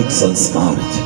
એક સંસ્કાર છે.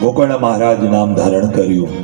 ગોકર્ણ મહારાજ નામ ધારણ કર્યું.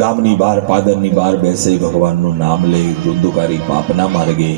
ગામની બહાર પાદરની બહાર બેસે, ભગવાનનું નામ લે, ધુંધુકારી પાપના માર્ગે.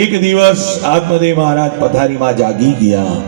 એક દિવસ આત્મદેવ મહારાજ પથારીમાં જાગી ગયા.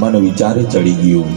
મન વિચારે ચડી ગયું.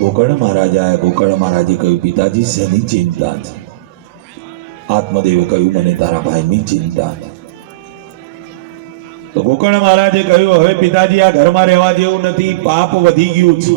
ગોકર્ણ મહારાજ આયા. ગોકર્ણ મહારાજે કહ્યું, પિતાજી શેની ચિંતા છે? આત્મદેવે કહ્યું, મને તારા ભાઈની ચિંતા છે. તો ગોકર્ણ મહારાજે કહ્યું, હવે પિતાજી આ ઘરમાં રહેવા જેવું નથી, પાપ વધી ગયું છે,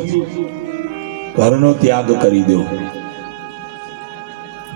ઘરનો ત્યાગ કરી દો.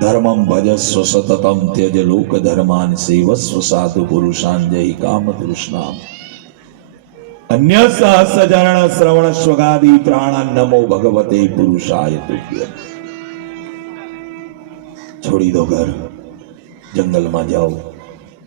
ધર્મમ ભજસ્વ સતતમ ત્યજ લોક ધર્માન સેવસ્વ સાધુ પુરુષાન જય કામ તૃષ્ણામ અન્ય સહસ્રચરણ શ્રવણ સ્વગાદી પ્રાણ નમો ભગવતે પુરુષાય તુભ્યમ. છોડી દો ઘર, જંગલમાં જાઓ,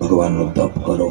ભગવાનનું તપ કરો,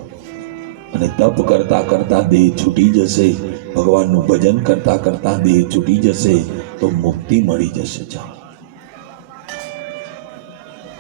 અને તપ કરતા કરતા દેહ છૂટી જશે. ભગવાનનું ભજન કરતા કરતા દેહ છૂટી જશે તો મુક્તિ મળી જશે. જાઓ.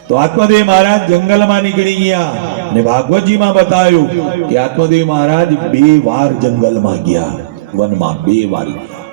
તો આત્મદેવ મહારાજ જંગલમાં નીકળી ગયા. અને ભાગવતજીમાં બતાવ્યું કે આત્મદેવ મહારાજ 2 વાર જંગલમાં ગયા, વનમાં 2 વાર ગયા.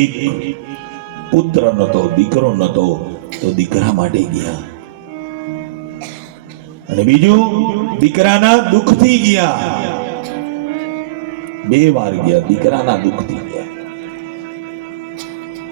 એક પુત્ર નતો, દીકરો નતો, તો દીકરા માટે ગયા. અને બીજું દીકરાના દુઃખથી ગયા. 2 વાર ગયા, દીકરાના દુઃખથી ગયા.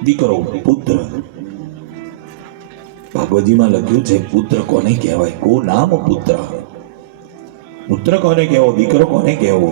દીકરો, પુત્ર. ભાગવતજીમાં લખ્યું છે, પુત્ર કોને કહેવાય? કો નામ પુત્ર. પુત્ર કોને કહેવો? દીકરો કોને કહેવો?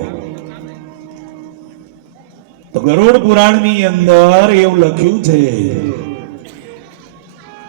તો ગરુડ પુરાણની અંદર એવું લખ્યું છે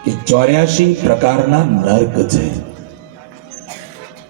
કે 84 પ્રકારના નર્ક છે.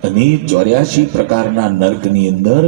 અને 84 પ્રકારના નર્કની અંદર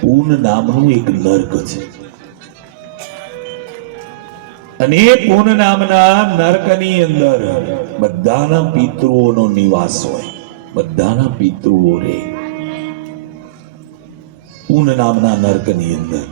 પૂન નામનું એક નર્ક છે. અને એ પૂન નામના નર્કની અંદર બધાના પિતૃઓનો નિવાસ હોય. બધાના પિતૃઓ રે પૂન નામના નર્કની અંદર.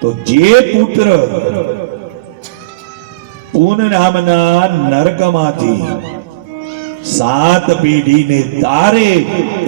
તો જે પુત્ર પૂન નામના નર્કમાંથી 7 પેઢીને તારે,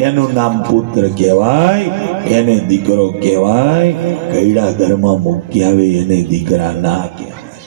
એનું નામ પુત્ર કહેવાય, એને દીકરો કહેવાય. કઈડા ઘરમાં મૂકી આવે એને દીકરા ના કહેવાય,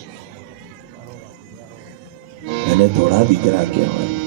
એને થોડા દીકરા કહેવાય.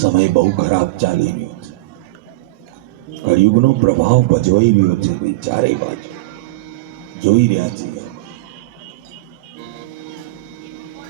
સમય બહુ ખરાબ ચાલી રહ્યો છે. કળિયુગનો પ્રભાવ ભજવાઈ રહ્યો છે. ચારે બાજુ જોઈ રહ્યા છીએ.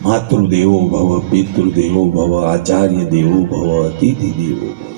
માતૃદેવો ભવ, પિતૃદેવો ભવ, આચાર્ય દેવો ભવ, અતિથિ દેવો ભવ.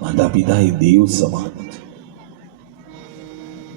માતા પિતા એ દેવ સમાન છે.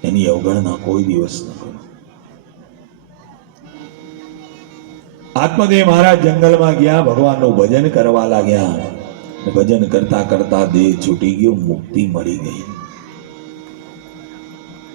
એની અવગણના કોઈ દિવસ ન કરો. આત્મદેવ મહારાજ જંગલમાં ગયા, ભગવાનનું ભજન કરવા લાગ્યા. ભજન કરતા કરતા દેહ છૂટી ગયો, મુક્તિ મળી ગઈ.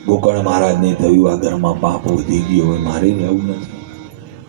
ગોકર્ણ મહારાજને થયું, આ ઘરમાં પાપ વધી ગયો, હવે મારે રહેવું નથી.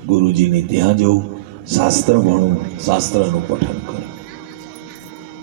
ગુરુજીને ત્યાં જવું, શાસ્ત્ર ભણવું, શાસ્ત્રનું પઠન કરવું.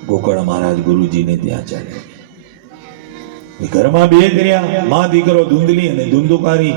ગોકર્ણ મહારાજ ગુરુજીને ત્યાં ચાલ્યા. ઘરમાં 2 જ રહ્યા, માં દીકરો ધુંધલી અને ધુંધુકારી.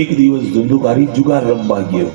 એક દિવસ ધુંધુકારી જુગાર રમવા ગયો.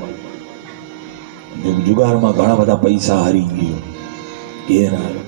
જુગારમાં ઘણા બધા પૈસા હારી ગયો. ઘેર આવ્યો.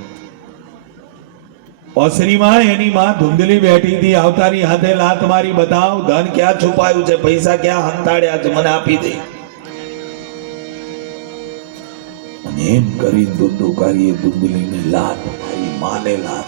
ઓસરીમાં એની માં ધુંધલી બેઠી હતી. આવતાની હાથે લાત મારી, બતાવ ધન ક્યાં છુપાયું છે, પૈસા ક્યાં હંતાડ્યા છે, મને આપી દે. અને એમ કરી ધુંધુકારીએ ધુંધલીને લાત મારી, માને લાત.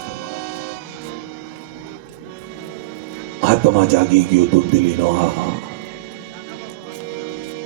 આત્મા જાગી ગયો ધુંધલીનો. હા,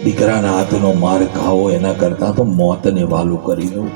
દીકરાના હાથનો માર ખાવો એના કરતા તો મોતને વાલું કરી દઉં.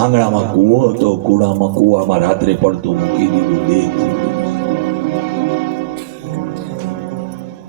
આંગણામાં કૂવો હતો, કૂવામાં રાત્રે પડતું મૂકી દીધું.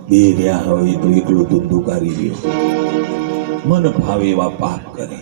બે રહ્યા હોય તો એકલો ધુંધુકારી રહ્યો. મન ભાવે એવા પાપ કરે,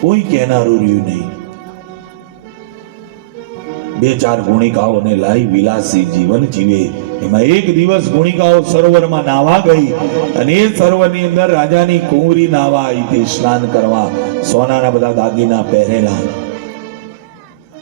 કોઈ કહેનારું રહ્યું નહીં. 2-4 ગુણિકાઓને લાવી વિલાસી જીવન જીવે. એમાં એક દિવસ ગુણિકાઓ સરોવરમાં નાવા ગઈ, અને એ સરોવરની અંદર રાજાની કુંવરી નાવા આવી હતી, સ્નાન કરવા. સોનાના બધા દાગીના પહેરેલા.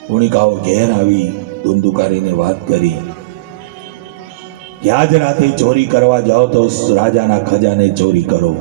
ગુણિકાઓ ઘેર આવી ધુંધુકારીને વાત કરી કે આજ રાતે ચોરી કરવા જાઓ તો રાજાના ખજાને ચોરી કરો,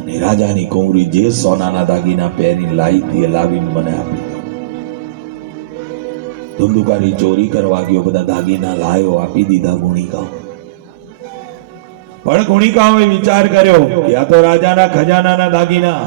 અને રાજાની કુંવરી જે સોનાના દાગીના પહેરીને લાવી હતી એ લાવીને મને આપી દો. ધુંધુકારી ચોરી કરવા ગયો, બધા દાગીના લાયો, આપી દીધા ગુણિકાઓ. પણ ગુણિકાઓએ વિચાર કર્યો કે આ તો રાજાના ખજાનાના દાગીના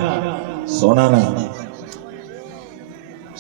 સોનાના,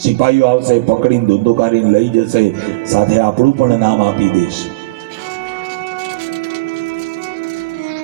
સિપાહીઓ આવશે, પકડીને ધુંધુકારીને લઈ જશે, સાથે આપણું પણ નામ આપી દેશે.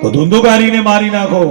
તો ધુંધુકારીને મારી નાખો.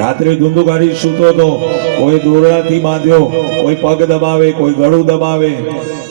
રાત્રે ધુંધુકારી સૂતો તો કોઈ દોરડાથી બાંધ્યો, કોઈ પગ દબાવે, કોઈ ગળું દબાવે,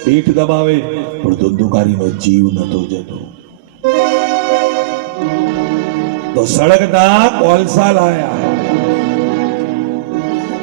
પીઠ દબાવે, પણ ધુંધુકારીનો જીવ નતો જતો. તો સળગતા કોલસા લાયા,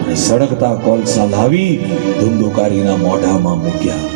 અને સળગતા કોલસા લાવી ધુંધુકારીના મોઢામાં મૂક્યા.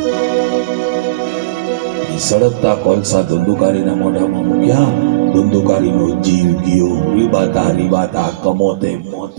સળગતા કોલસા ધુંધુકારીના મોઢામાં મૂક્યા, ધુંધુકારીનો જીવ ગયો. રીબાતા રીબાતા કમોતે મોત.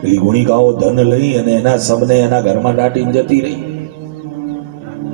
પેલી ગુણિકાઓ ધન લઈ અને એના સબને એના ઘરમાં દાટીને જતી રહી.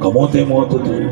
કમોતે મોત હતું.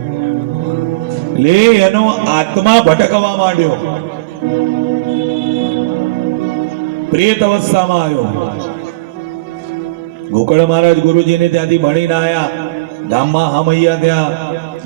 લે એનો આત્મા ભટકવા માંડ્યો, પ્રેત અવસ્થામાં આવ્યો. ગોકળ મહારાજ ગુરુજીને ત્યાંથી ભણીને આયા. ગામમાં હામૈયા ત્યાં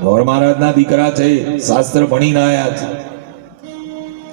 ગોર મહારાજના દીકરા છે, શાસ્ત્ર ભણીને આયા છે.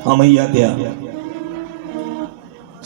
હામૈયા ત્યાં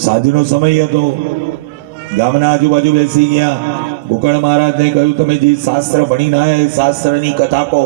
સાંજનો સમય હતો. ગામના આજુબાજુ બેસી ગયા. ગોકળ મહારાજને કહ્યું, તમે જે શાસ્ત્ર ભણીને આયા એ શાસ્ત્રની કથા કહો.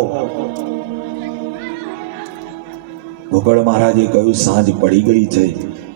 ગોકળ મહારાજે કહ્યું, સાંજ પડી ગઈ છે,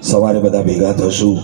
સવારે બધા ભેગા થશું,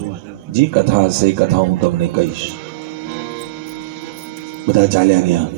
જે કથા હશે એ કથા હું તમને કહીશ. બધા ચાલ્યા ગયા.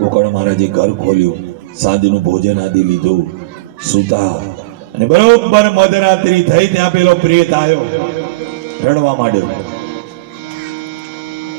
ગોકળ મહારાજે ઘર ખોલ્યું, સાંજનું ભોજન આદિ લીધું, સૂતા. અને બરોબર મધરાત્રી થઈ ત્યાં પેલો પ્રેત આવ્યો, રડવા માંડ્યો.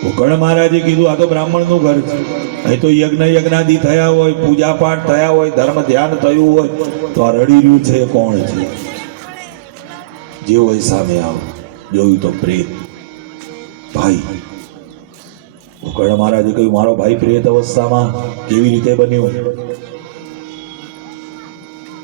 ગોકળ મહારાજે કીધું, આ તો બ્રાહ્મણનું ઘર છે, અહીં તો યજ્ઞાદિ થયા હોય, પૂજા પાઠ થયા હોય, ધર્મ ધ્યાન થયું હોય, તો આ રડી રહ્યું છે કોણ છે? જે હોય સામે આવો. જોયું તો પ્રેત ભાઈ. ગોકળ મહારાજે કહ્યું, મારો ભાઈ પ્રેત અવસ્થામાં કેવી રીતે બન્યો?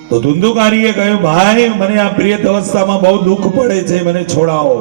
તો ધુંધુકારીએ કહ્યું, ભાઈ મને આ પ્રેત અવસ્થામાં બહુ દુઃખ પડે છે, મને છોડાવો.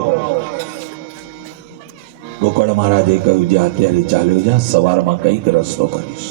ગોકળ મહારાજે કહ્યું, જ્યાં અત્યારે ચાલ્યો જા, સવારમાં કંઈક રસ્તો કરીશ.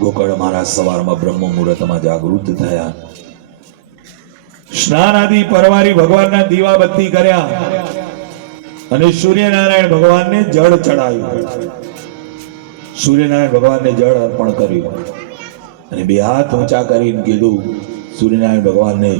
ગોકળ મહારાજ સવારમાં બ્રહ્મ મુહૂર્તમાં જાગૃત થયા. સ્નાન આદિ પરવારી ભગવાનના દીવા બત્તી કર્યા અને સૂર્યનારાયણ ભગવાનને જળ ચડાવ્યું. સૂર્યનારાયણ ભગવાનને જળ અર્પણ કર્યું અને બે હાથ ઊંચા કરીને કીધું સૂર્યનારાયણ ભગવાનને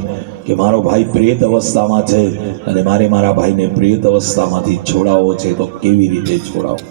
કે મારો ભાઈ પ્રેત અવસ્થામાં છે અને મારે મારા ભાઈને પ્રેત અવસ્થામાંથી છોડાવવો છે, તો કેવી રીતે છોડાવો?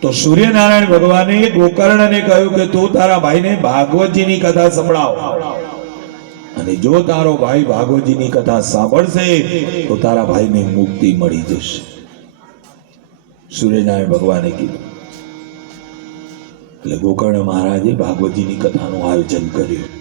તો સૂર્યનારાયણ ભગવાને ગોકર્ણને કહ્યું કે તું તારા ભાઈને ભાગવતજીની કથા સંભળાવ, અને જો તારો ભાઈ ભાગવતજીની કથા સાંભળશે તો તારા ભાઈને મુક્તિ મળી જશે. સૂર્યનારાયણ ભગવાને કીધું. એટલે ગોકર્ણ મહારાજે ભાગવતજીની કથાનું આયોજન કર્યું.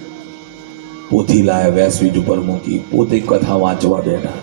પોથી લાયા, વ્યાસપીઠ ઉપર મૂકી, પોતે કથા વાંચવા બેઠા.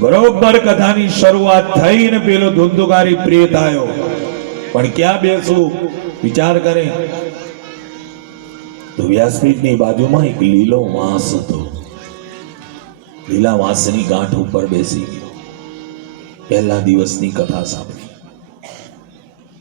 બરોબર કથાની શરૂઆત થઈને પેલો ધુંધુકારી પ્રેત આવ્યો. પણ ક્યાં બેસું વિચાર કરે તો વ્યાસપીઠની બાજુમાં એક લીલો વાંસ હતો. લીલા વાંસની ગાંઠ ઉપર બેસી ગયો. પહેલા દિવસની કથા સાંભળી.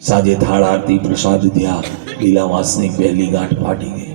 સાંજે થાળ આરતી પ્રસાદ થયા, લીલા વાંસની પહેલી ગાંઠ ફાટી ગઈ.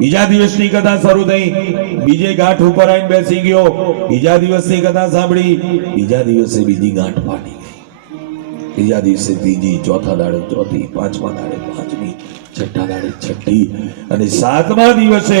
બીજા દિવસની કથા શરૂ થઈ, બીજે ગાંઠ ઉપર આવીને બેસી ગયો. બીજા દિવસની કથા સાંભળી, બીજા દિવસે બીજી ગાંઠ ફાટી ગઈ. ત્રીજા દિવસે ત્રીજી, ચોથા દાડે ચોથી, પાંચમા દાડે પાંચમી, છઠ્ઠા દાડે છઠ્ઠી, અને સાતમા દિવસે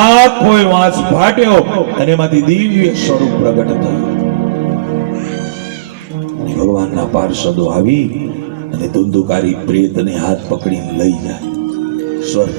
આખો વાંસ ફાટ્યો અને એમાંથી દિવ્ય સ્વરૂપ પ્રગટ થયું. ભગવાનના પાર્ષદો આવી અને ધુંધુકારી પ્રેતને હાથ પકડીને લઈ જાય સ્વર્ગ.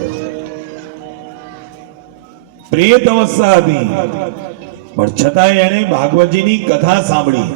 પ્રેત અવસ્થા હતી, પણ છતાં એને ભાગવતજીની કથા સાંભળી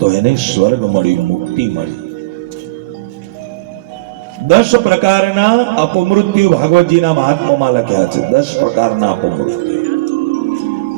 તો એને સ્વર્ગ મળ્યું, મુક્તિ મળી. 10 પ્રકારના અપમૃત્યુ ભાગવતજીના મહાત્મામાં લખ્યા છે. 10 પ્રકારના અપમૃત્યુ.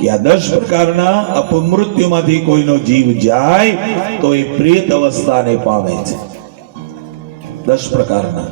કે આ 10 પ્રકારના અપમૃત્યુમાંથી કોઈનો જીવ જાય તો એ પ્રેત અવસ્થાને પામે છે. 10 પ્રકારના.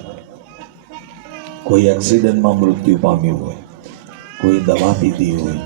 કોઈ એક્સિડન્ટમાં મૃત્યુ પામ્યું હોય, કોઈ દવા પીધી હોય,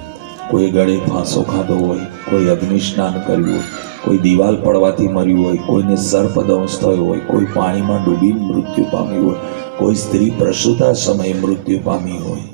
કોઈ ગળે ફાંસો ખાધો હોય, કોઈ અગ્નિ સ્નાન કર્યું હોય, કોઈ દિવાલ પડવાથી મર્યું હોય, કોઈને સર્પદંશ થયો હોય, કોઈ પાણીમાં ડૂબીને મૃત્યુ પામ્યું હોય, કોઈ સ્ત્રી પ્રસૂતા સમયે મૃત્યુ પામી હોય.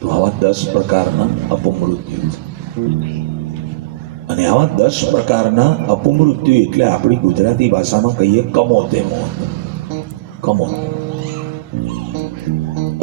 તો આવા 10 પ્રકારના અપમૃત્યુ છે. અને આવા 10 પ્રકારના અપમૃત્યુ એટલે આપણી ગુજરાતી ભાષામાં કહીએ કમોતે મોત. કમોત.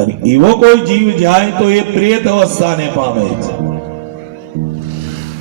અને એવો કોઈ જીવ જાય તો એ પ્રેત અવસ્થાને પામે છે.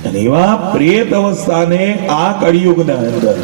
અને એવા પ્રેત અવસ્થાને આ કળિયુગના અંદર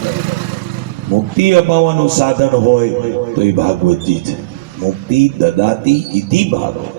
મુક્તિ અપાવવાનું સાધન હોય તો એ ભાગવતજી છે. મુક્તિ દદાતી ઇતિ ભાગવત.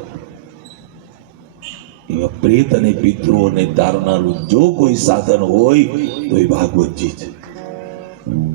એવા પ્રેત અને પિતૃઓને તારનારું જો કોઈ સાધન હોય તો એ ભાગવતજી છે.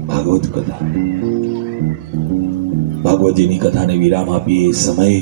ભાગવત કથા. ભાગવતજીની કથાને વિરામ આપીએ. એ સમયે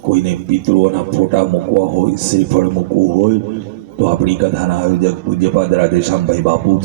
કોઈને પિતૃઓના ફોટા મૂકવા હોય, શ્રીફળ મૂકવું હોય તો આપણી કથાના આયોજક પૂજ્યપાદ રાધેશ્યામભાઈ બાપુ